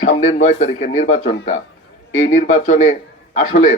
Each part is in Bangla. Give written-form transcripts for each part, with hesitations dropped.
সামনের 9 তারিখের নির্বাচনটা, এই নির্বাচনে আসলে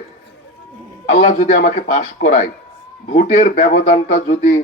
আল্লাহ যদি আমাকে পাশ করায়, ভোটের ব্যবধানটা যদি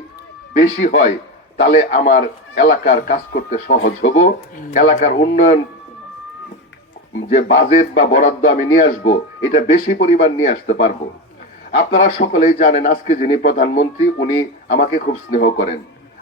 বেশি হয়, তাহলে আমার এলাকার কাজ করতে সহজ হব, এলাকার উন্নয়ন যে বাজেট বা বরাদ্দ আমি নিয়ে আসবো, এটা বেশি পরিমাণ নিয়ে আসতে পারবো। আপনারা সকলেই জানেন আজকে যিনি প্রধানমন্ত্রী উনি আমাকে খুব স্নেহ করেন।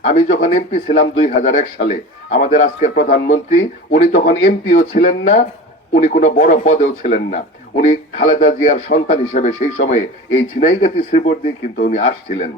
আমি যখন এমপি ছিলাম 2001 সালে, আমাদের আজকের প্রধানমন্ত্রী উনি তখন এমপিও ছিলেন না, উনি কোনো বড় পদেও ছিলেন না, উনি খালেদা জিয়ার সন্তান হিসেবে সেই সময়ে এই ঝিনাইগাতি শ্রীপুর দিয়ে কিন্তু উনি আসছিলেন,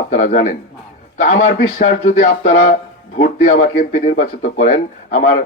আপনারা জানেন। তো আমার বিশ্বাস যদি আপনারা ভোট দিয়ে আমাকে এমপি নির্বাচিত করেন, আমার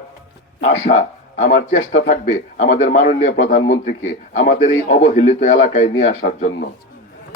আশা, আমার চেষ্টা থাকবে আমাদের মাননীয় প্রধানমন্ত্রীকে আমাদের এই অবহেলিত এলাকায় নিয়ে আসার জন্য।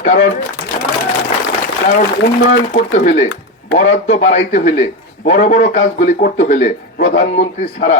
কারণ উন্নয়ন করতে হইলে, বরাদ্দ বাড়াইতে হইলে, বড় বড় কাজগুলি করতে হইলে প্রধানমন্ত্রী ছাড়া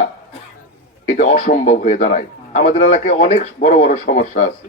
এটা অসম্ভব হয়ে দাঁড়ায়। আমাদের এলাকায় অনেক বড় বড় সমস্যা আছে।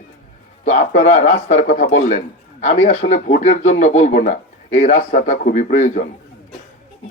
তো আপনারা রাস্তার কথা বললেন, আমি আসলে ভোটের জন্য বলবো না, এই রাস্তাটা খুবই প্রয়োজন।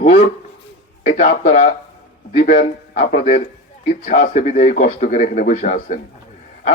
ভোট এটা আপনারা দিবেন, আপনাদের ইচ্ছা আছে বিধায় কষ্ট করে এখানে বসে আছেন।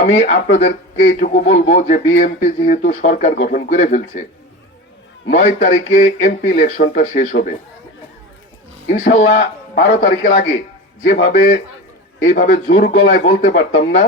আমি আপনাদেরকে এইটুকু বলবো যে বিএনপি যেহেতু সরকার গঠন করে ফেলছে, 9 তারিখে এমপি ইলেকশনটা শেষ হবে ইনশাল্লাহ। 12 তারিখের আগে যেভাবে এইভাবে জোর গলায় বলতে পারতাম না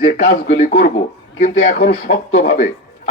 যে কাজগুলি করব, কিন্তু এখন শক্তভাবে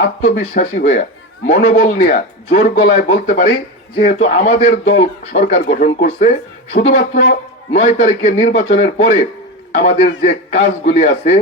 আত্মবিশ্বাসী হয়ে মনোবল নিয়ে জোর গলায় বলতে পারি, যেহেতু আমাদের দল সরকার গঠন করছে, শুধুমাত্র 9 তারিখের নির্বাচনের পরে আমাদের যে কাজগুলি আছে,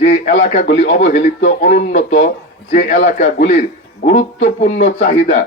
যে এলাকাগুলি অবহেলিত অনুন্নত, যে এলাকাগুলির গুরুত্বপূর্ণ চাহিদা,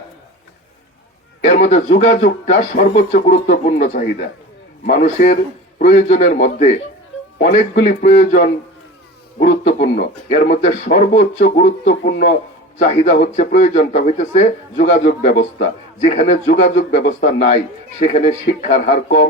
এর মধ্যে যোগাযোগটা সর্বোচ্চ গুরুত্বপূর্ণ চাহিদা। মানুষের প্রয়োজনের মধ্যে অনেকগুলি প্রয়োজন গুরুত্বপূর্ণ, এর মধ্যে সর্বোচ্চ গুরুত্বপূর্ণ চাহিদা হচ্ছে, প্রয়োজনটা হইতেছে যোগাযোগ ব্যবস্থা। যেখানে যোগাযোগ ব্যবস্থা নাই সেখানে শিক্ষার হার কম,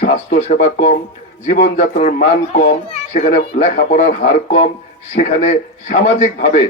স্বাস্থ্য সেবা কম, জীবনযাত্রার মান কম, সেখানে লেখাপড়ার হার কম, সেখানে সামাজিক ভাবে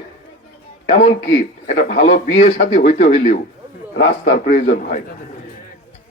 এমনকি একটা ভালো বিয়ে শাদী হইতে হইলেও রাস্তার প্রয়োজন হয়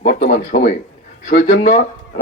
বর্তমান সময়ে। সেই জন্য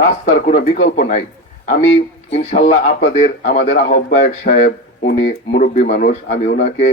রাস্তার কোনো বিকল্প নাই। আমি ইনশাল্লাহ আমাদের আহ্বায়ক সাহেব উনি মুরব্বী মানুষ, আমি ওনাকে,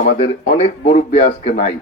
আমাদের অনেক মুরব্বী আজকে নাই,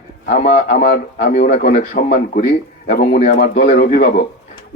আমি ওনাকে অনেক সম্মান করি এবং উনি আমার দলের অভিভাবক।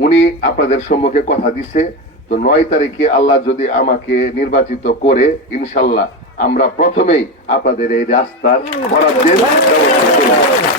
উনি আপনাদের সম্মুখে কথা দিছে, তো 9 তারিখে আল্লাহ যদি আমাকে নির্বাচিত করে ইনশাল্লাহ আমরা প্রথমেই আপনাদের এই রাস্তার বরাদ্দের ব্যবস্থা করব।